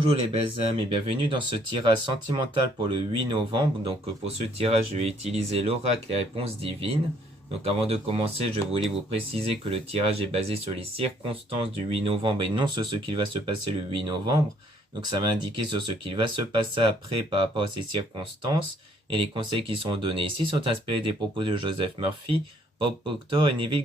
Bonjour les belles âmes et bienvenue dans ce tirage sentimental pour le 8 novembre. Donc pour ce tirage, je vais utiliser l'oracle et réponses divines. Donc avant de commencer, je voulais vous préciser que le tirage est basé sur les circonstances du 8 novembre et non sur ce qu'il va se passer le 8 novembre. Donc ça va indiquer sur ce qu'il va se passer après par rapport à ces circonstances. Et les conseils qui sont donnés ici sont inspirés des propos de Joseph Murphy, Bob Proctor et Neville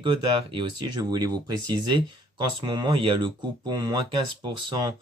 Goddard. Et aussi, je voulais vous préciser qu'en ce moment, il y a le coupon moins 15%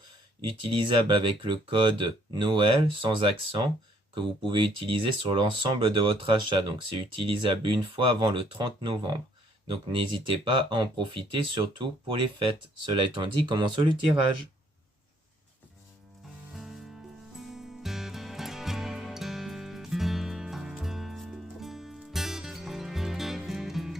utilisable avec le code Noël sans accent que vous pouvez utiliser sur l'ensemble de votre achat. Donc c'est utilisable une fois avant le 30 novembre. Donc n'hésitez pas à en profiter, surtout pour les fêtes. Cela étant dit, commençons le tirage.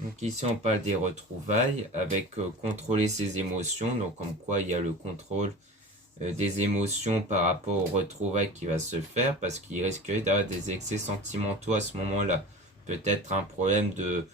Donc ici on parle des retrouvailles avec contrôler ses émotions, donc comme quoi il y a le contrôle des émotions par rapport aux retrouvailles qui va se faire parce qu'il risquerait d'avoir des excès sentimentaux à ce moment-là. Peut-être un problème de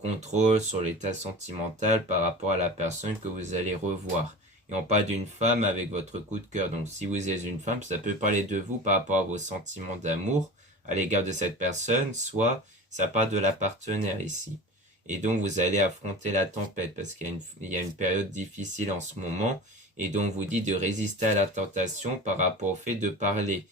contrôle sur l'état sentimental par rapport à la personne que vous allez revoir. Et on parle d'une femme avec votre coup de cœur. Donc si vous êtes une femme, ça peut parler de vous par rapport à vos sentiments d'amour à l'égard de cette personne, soit ça parle de la partenaire ici. Et donc vous allez affronter la tempête parce qu'il y a une période difficile en ce moment. Et donc vous dit de résister à la tentation par rapport au fait de parler,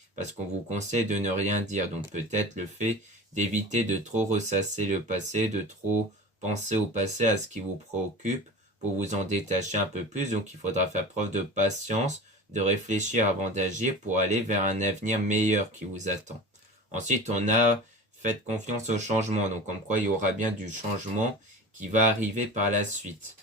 parce qu'on vous conseille de ne rien dire. Donc peut-être le fait d'éviter de trop ressasser le passé, de trop penser au passé, à ce qui vous préoccupe, pour vous en détacher un peu plus. Donc il faudra faire preuve de patience, de réfléchir avant d'agir pour aller vers un avenir meilleur qui vous attend. Ensuite, on a fait confiance au changement, donc comme quoi il y aura bien du changement qui va arriver par la suite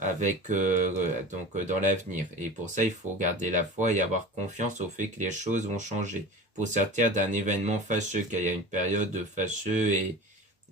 avec dans l'avenir. Et pour ça, il faut garder la foi et avoir confiance au fait que les choses vont changer. Pour sortir d'un événement fâcheux, car il y a une période fâcheuse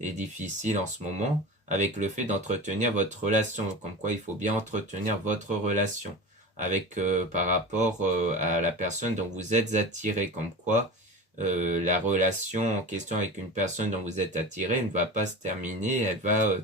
et difficile en ce moment, avec le fait d'entretenir votre relation. Comme quoi, il faut bien entretenir votre relation avec par rapport à la personne dont vous êtes attiré. Comme quoi, la relation en question avec une personne dont vous êtes attiré ne va pas se terminer, elle va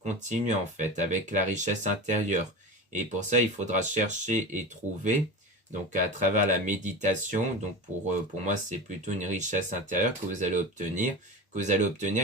continuer en fait avec la richesse intérieure. Et pour ça, il faudra chercher et trouver, donc à travers la méditation. Donc pour moi, c'est plutôt une richesse intérieure que vous allez obtenir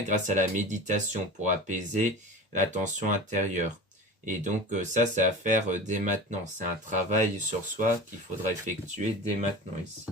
grâce à la méditation pour apaiser la tension intérieure. Et donc ça, c'est à faire dès maintenant. C'est un travail sur soi qu'il faudra effectuer dès maintenant ici,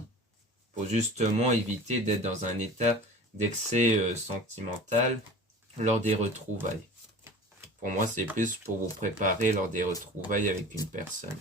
pour justement éviter d'être dans un état d'excès sentimental lors des retrouvailles. Pour moi, c'est plus pour vous préparer lors des retrouvailles avec une personne.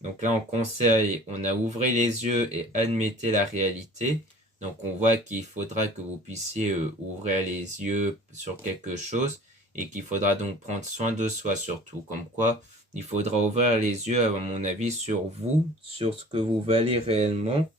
Donc là, en conseil, on a ouvré les yeux et admettez la réalité. Donc on voit qu'il faudra que vous puissiez ouvrir les yeux sur quelque chose et qu'il faudra donc prendre soin de soi surtout. Comme quoi, il faudra ouvrir les yeux, à mon avis, sur vous, sur ce que vous valez réellement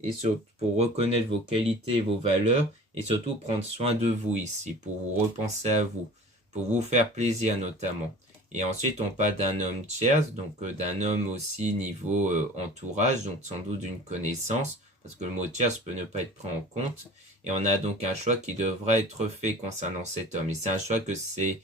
et pour reconnaître vos qualités et vos valeurs et surtout prendre soin de vous ici, pour vous repenser à vous, pour vous faire plaisir notamment. Et ensuite, on parle d'un homme tiers, donc d'un homme aussi niveau entourage, donc sans doute d'une connaissance, parce que le mot tiers peut ne pas être pris en compte. Et on a donc un choix qui devra être fait concernant cet homme. Et c'est un choix qui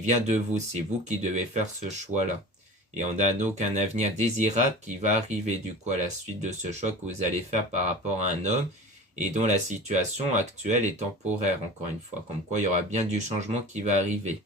vient de vous, c'est vous qui devez faire ce choix-là. Et on a donc un avenir désirable qui va arriver du coup à la suite de ce choix que vous allez faire par rapport à un homme et dont la situation actuelle est temporaire, encore une fois. Comme quoi il y aura bien du changement qui va arriver.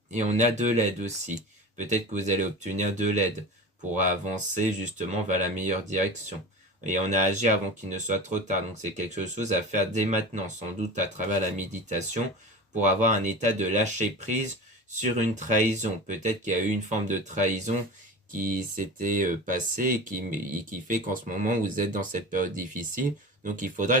Et on a de l'aide aussi. Peut-être que vous allez obtenir de l'aide pour avancer justement vers la meilleure direction. Et on a agi avant qu'il ne soit trop tard. Donc c'est quelque chose à faire dès maintenant, sans doute à travers la méditation, pour avoir un état de lâcher prise sur une trahison. Peut-être qu'il y a eu une forme de trahison qui s'était passée et qui fait qu'en ce moment vous êtes dans cette période difficile. Donc il faudra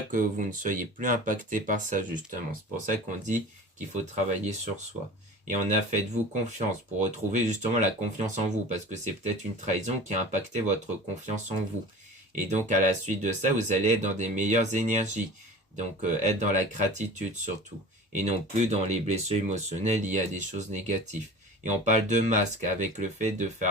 que vous ne soyez plus impacté par ça justement. C'est pour ça qu'on dit qu'il faut travailler sur soi. Et on a faites-vous confiance pour retrouver justement la confiance en vous, parce que c'est peut-être une trahison qui a impacté votre confiance en vous. Et donc à la suite de ça, vous allez être dans des meilleures énergies. Donc être dans la gratitude surtout. Et non plus dans les blessures émotionnelles liées à des choses négatives. Et on parle de masque avec le fait de faire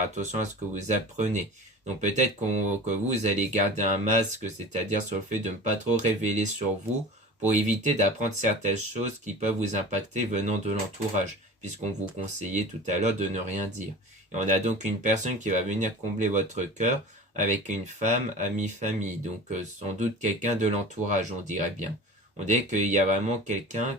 attention à ce que vous apprenez. Donc peut-être que vous allez garder un masque, c'est-à-dire sur le fait de ne pas trop révéler sur vous pour éviter d'apprendre certaines choses qui peuvent vous impacter venant de l'entourage, puisqu'on vous conseillait tout à l'heure de ne rien dire. Et on a donc une personne qui va venir combler votre cœur avec une femme, amie, famille. Donc sans doute quelqu'un de l'entourage, on dirait bien. On dirait qu'il y a vraiment quelqu'un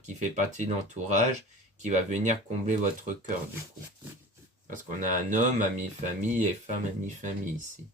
qui fait partie de l'entourage qui va venir combler votre cœur du coup. Parce qu'on a un homme, ami, famille et femme, ami, famille ici.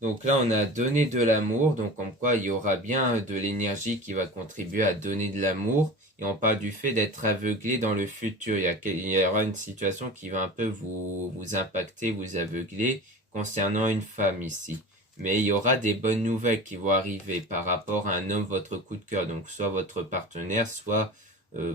Donc là, on a donné de l'amour, donc comme quoi il y aura bien de l'énergie qui va contribuer à donner de l'amour. Et on parle du fait d'être aveuglé dans le futur. Il y aura une situation qui va un peu vous impacter, vous aveugler concernant une femme ici. Mais il y aura des bonnes nouvelles qui vont arriver par rapport à un homme, votre coup de cœur. Donc soit votre partenaire, soit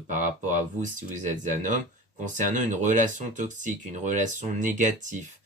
par rapport à vous si vous êtes un homme, concernant une relation toxique, une relation négative.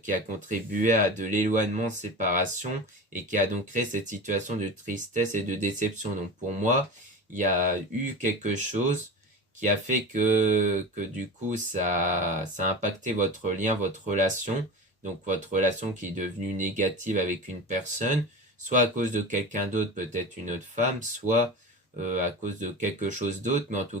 Qui a contribué à de l'éloignement, séparation et qui a donc créé cette situation de tristesse et de déception. Donc pour moi, il y a eu quelque chose qui a fait que du coup ça a impacté votre lien, votre relation. Donc votre relation qui est devenue négative avec une personne, soit à cause de quelqu'un d'autre, peut-être une autre femme, soit à cause de quelque chose d'autre, mais en tout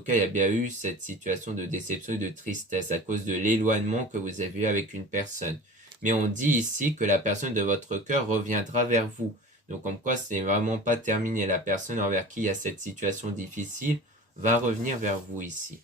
cas, il y a bien eu cette situation de déception et de tristesse à cause de l'éloignement que vous avez eu avec une personne. Mais on dit ici que la personne de votre cœur reviendra vers vous. Donc, comme quoi, c'est vraiment pas terminé. La personne envers qui il y a cette situation difficile va revenir vers vous ici.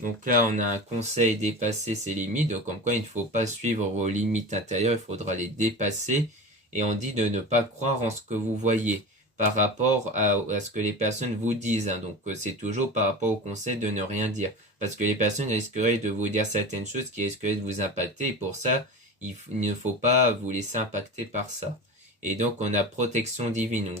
Donc là, on a un conseil dépasser ses limites. Donc comme quoi, il ne faut pas suivre vos limites intérieures, il faudra les dépasser. Et on dit de ne pas croire en ce que vous voyez par rapport à ce que les personnes vous disent. Hein. Donc c'est toujours par rapport au conseil de ne rien dire. Parce que les personnes risqueraient de vous dire certaines choses qui risqueraient de vous impacter. Et pour ça, il ne faut pas vous laisser impacter par ça. Et donc on a protection divine. Donc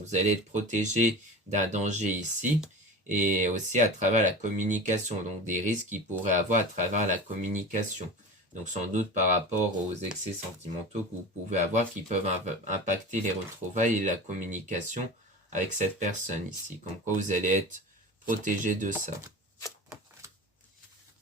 vous allez être protégé d'un danger ici et aussi à travers la communication, donc des risques qu'il pourrait avoir à travers la communication. Donc sans doute par rapport aux excès sentimentaux que vous pouvez avoir qui peuvent impacter les retrouvailles et la communication avec cette personne ici. Comme quoi vous allez être protégé de ça.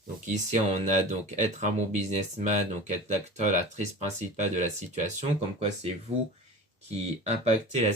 Donc ici on a donc être un bon businessman, donc être l'acteur, l'actrice principale de la situation. Comme quoi c'est vous qui impactez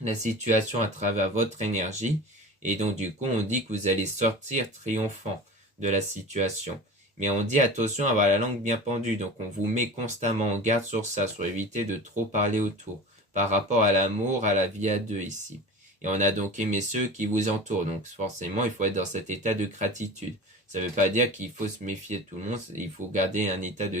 la situation à travers votre énergie. Et donc du coup on dit que vous allez sortir triomphant de la situation. Mais on dit attention à avoir la langue bien pendue. Donc on vous met constamment en garde sur ça, sur éviter de trop parler autour. Par rapport à l'amour, à la vie à deux ici. Et on a donc aimé ceux qui vous entourent. Donc forcément il faut être dans cet état de gratitude. Ça ne veut pas dire qu'il faut se méfier de tout le monde. Il faut garder un état de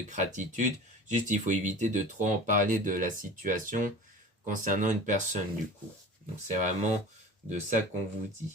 gratitude. Juste il faut éviter de trop en parler de la situation concernant une personne du coup. Donc c'est vraiment de ça qu'on vous dit.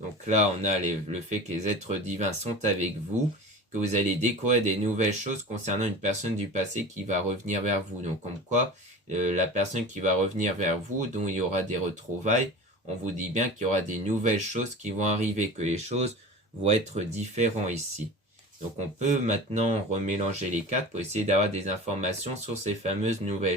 Donc là, on a le fait que les êtres divins sont avec vous, que vous allez découvrir des nouvelles choses concernant une personne du passé qui va revenir vers vous. Donc comme quoi, la personne qui va revenir vers vous, dont il y aura des retrouvailles, on vous dit bien qu'il y aura des nouvelles choses qui vont arriver, que les choses vont être différentes ici. Donc on peut maintenant remélanger les cartes pour essayer d'avoir des informations sur ces fameuses nouvelles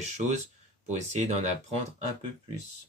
choses, pour essayer d'en apprendre un peu plus.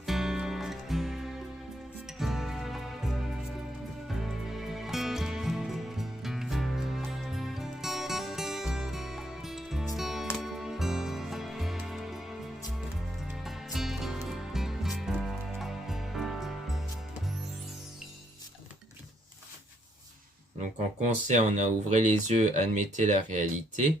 Donc en conseil, on a ouvré les yeux, admettez la réalité.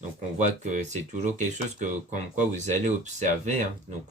Donc on voit que c'est toujours quelque chose que, comme quoi vous allez observer, hein. Donc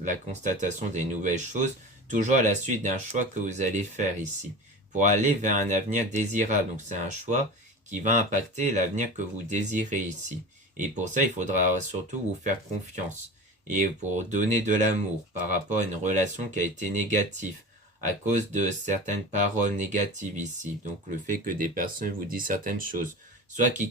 la constatation des nouvelles choses, toujours à la suite d'un choix que vous allez faire ici, pour aller vers un avenir désirable. Donc c'est un choix qui va impacter l'avenir que vous désirez ici. Et pour ça, il faudra surtout vous faire confiance. Et pour donner de l'amour par rapport à une relation qui a été négative, à cause de certaines paroles négatives ici. Donc le fait que des personnes vous disent certaines choses, soit qui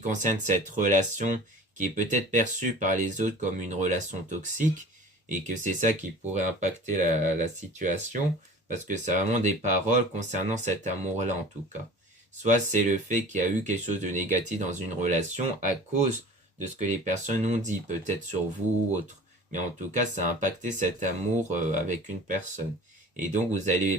concernent cette relation qui est peut-être perçue par les autres comme une relation toxique, et que c'est ça qui pourrait impacter la situation, parce que c'est vraiment des paroles concernant cet amour-là en tout cas. Soit c'est le fait qu'il y a eu quelque chose de négatif dans une relation à cause de ce que les personnes ont dit, peut-être sur vous ou autre. Mais en tout cas, ça a impacté cet amour avec une personne. Et donc, vous allez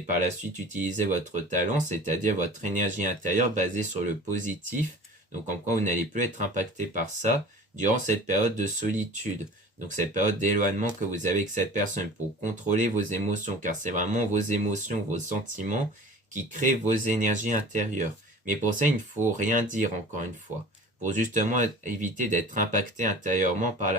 par la suite utiliser votre talent, c'est-à-dire votre énergie intérieure basée sur le positif. Donc, en quoi vous n'allez plus être impacté par ça durant cette période de solitude. Donc, cette période d'éloignement que vous avez avec cette personne pour contrôler vos émotions, car c'est vraiment vos émotions, vos sentiments qui créent vos énergies intérieures. Mais pour ça, il ne faut rien dire encore une fois, pour justement éviter d'être impacté intérieurement par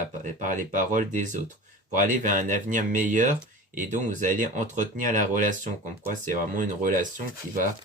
les paroles des autres, pour aller vers un avenir meilleur. Et donc, vous allez entretenir la relation, comme quoi c'est vraiment une relation qui va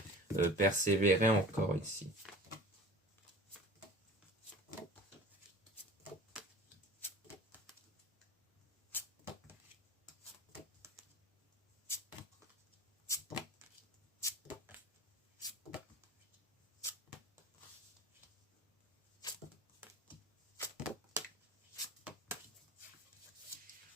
persévérer encore ici.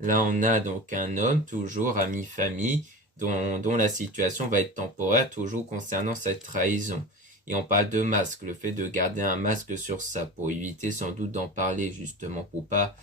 Là, on a donc un homme, toujours ami-famille, dont la situation va être temporaire, toujours concernant cette trahison. Et on parle de masque, le fait de garder un masque sur ça, pour éviter sans doute d'en parler, justement, pour pas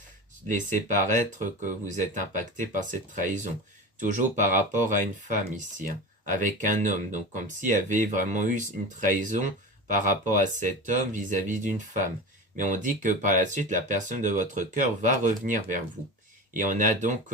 laisser paraître que vous êtes impacté par cette trahison. Toujours par rapport à une femme ici, hein, avec un homme. Donc comme s'il y avait vraiment eu une trahison par rapport à cet homme vis-à-vis d'une femme. Mais on dit que par la suite, la personne de votre cœur va revenir vers vous. Et on a donc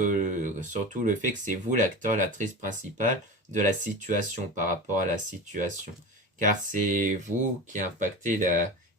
surtout le fait que c'est vous l'acteur, l'actrice principale de la situation par rapport à la situation. Car c'est vous qui impactez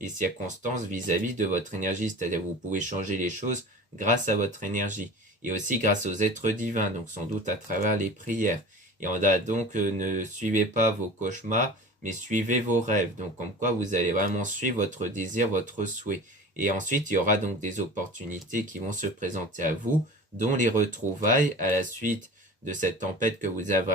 les circonstances vis-à-vis de votre énergie. C'est-à-dire que vous pouvez changer les choses grâce à votre énergie. Et aussi grâce aux êtres divins, donc sans doute à travers les prières. Et on a donc ne suivez pas vos cauchemars, mais suivez vos rêves. Donc comme quoi vous allez vraiment suivre votre désir, votre souhait. Et ensuite, il y aura donc des opportunités qui vont se présenter à vous, dont les retrouvailles à la suite de cette tempête que vous avez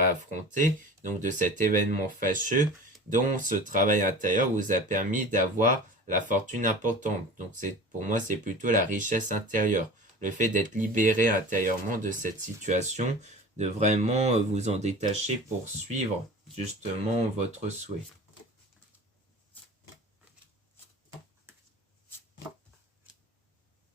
affrontée, donc de cet événement fâcheux, dont ce travail intérieur vous a permis d'avoir la fortune importante. Donc pour moi, c'est plutôt la richesse intérieure, le fait d'être libéré intérieurement de cette situation, de vraiment vous en détacher pour suivre justement votre souhait.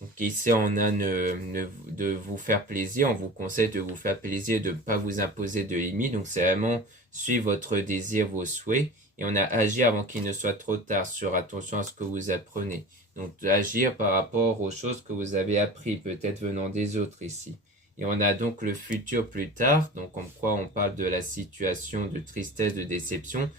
Donc ici, on a de vous faire plaisir. On vous conseille de vous faire plaisir, de ne pas vous imposer de limites. Donc c'est vraiment suivre votre désir, vos souhaits. Et on a agir avant qu'il ne soit trop tard sur attention à ce que vous apprenez. Donc agir par rapport aux choses que vous avez appris, peut-être venant des autres ici. Et on a donc le futur plus tard. Donc en quoi on parle de la situation de tristesse, de déception,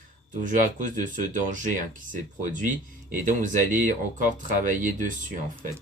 toujours à cause de ce danger qui s'est produit. Et donc vous allez encore travailler dessus en fait.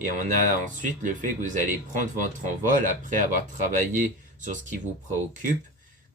Et on a ensuite le fait que vous allez prendre votre envol après avoir travaillé sur ce qui vous préoccupe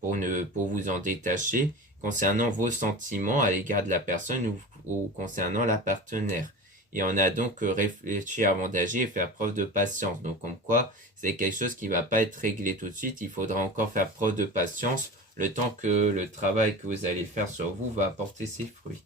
pour vous en détacher concernant vos sentiments à l'égard de la personne ou concernant la partenaire. Et on a donc réfléchi avant d'agir et faire preuve de patience. Donc comme quoi c'est quelque chose qui ne va pas être réglé tout de suite. Il faudra encore faire preuve de patience le temps que le travail que vous allez faire sur vous va apporter ses fruits.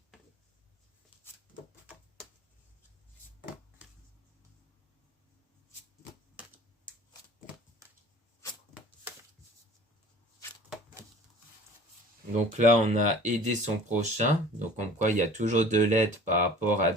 Donc là, on a aidé son prochain. Donc comme quoi il y a toujours de l'aide par rapport à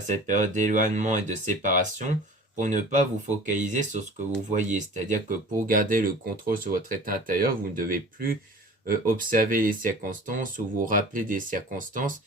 cette période d'éloignement et de séparation pour ne pas vous focaliser sur ce que vous voyez. C'est-à-dire que pour garder le contrôle sur votre état intérieur, vous ne devez plus observer les circonstances ou vous rappeler des circonstances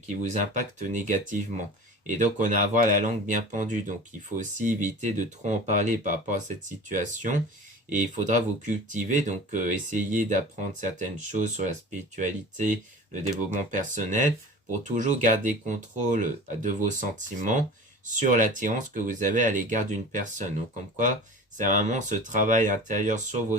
qui vous impactent négativement. Et donc, on a à avoir la langue bien pendue. Donc, il faut aussi éviter de trop en parler par rapport à cette situation. Et il faudra vous cultiver, donc essayer d'apprendre certaines choses sur la spiritualité, le développement personnel, pour toujours garder contrôle de vos sentiments sur l'attirance que vous avez à l'égard d'une personne. Donc, comme quoi, c'est vraiment ce travail intérieur sur vos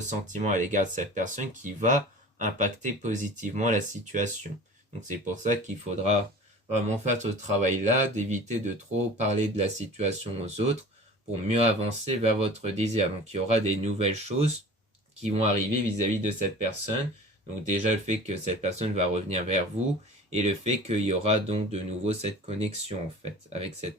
sentiments à l'égard de cette personne qui va impacter positivement la situation. Donc, c'est pour ça qu'il faudra vraiment faire ce travail-là, d'éviter de trop parler de la situation aux autres pour mieux avancer vers votre désir. Donc, il y aura des nouvelles choses qui vont arriver vis-à-vis de cette personne. Donc, déjà, le fait que cette personne va revenir vers vous et le fait qu'il y aura donc de nouveau cette connexion, en fait, avec cette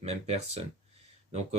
même personne. Donc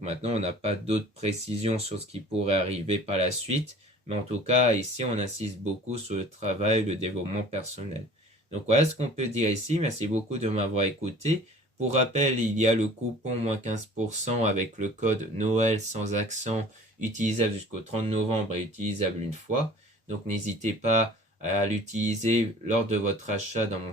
maintenant, on n'a pas d'autres précisions sur ce qui pourrait arriver par la suite, mais en tout cas, ici, on insiste beaucoup sur le travail, le développement personnel. Donc voilà ce qu'on peut dire ici. Merci beaucoup de m'avoir écouté. Pour rappel, il y a le coupon moins 15% avec le code Noël sans accent, utilisable jusqu'au 30 novembre et utilisable une fois. Donc n'hésitez pas à l'utiliser lors de votre achat dans mon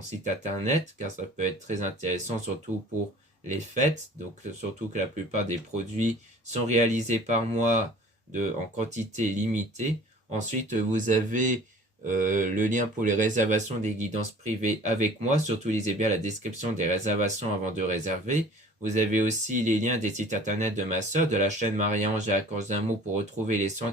site internet, car ça peut être très intéressant, surtout pour les fêtes. Donc surtout que la plupart des produits sont réalisés par moi en quantité limitée. Ensuite, vous avez le lien pour les réservations des guidances privées avec moi. Surtout, lisez bien la description des réservations avant de réserver. Vous avez aussi les liens des sites internet de ma sœur, de la chaîne Marie-Ange et Accords d'un mot pour retrouver les soins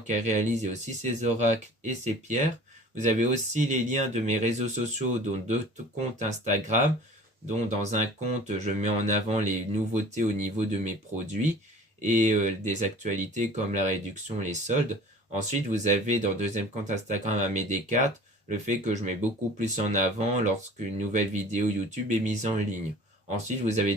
qu'elle réalise et aussi ses oracles et ses pierres. Vous avez aussi les liens de mes réseaux sociaux, dont 2 comptes Instagram, dont dans un compte, je mets en avant les nouveautés au niveau de mes produits et des actualités comme la réduction, les soldes. Ensuite, vous avez dans le deuxième compte Instagram à mes D4 le fait que je mets beaucoup plus en avant lorsqu'une nouvelle vidéo YouTube est mise en ligne. Ensuite, vous avez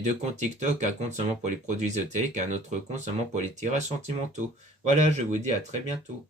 2 comptes TikTok, un compte seulement pour les produits ésotériques et un autre compte seulement pour les tirages sentimentaux. Voilà, je vous dis à très bientôt.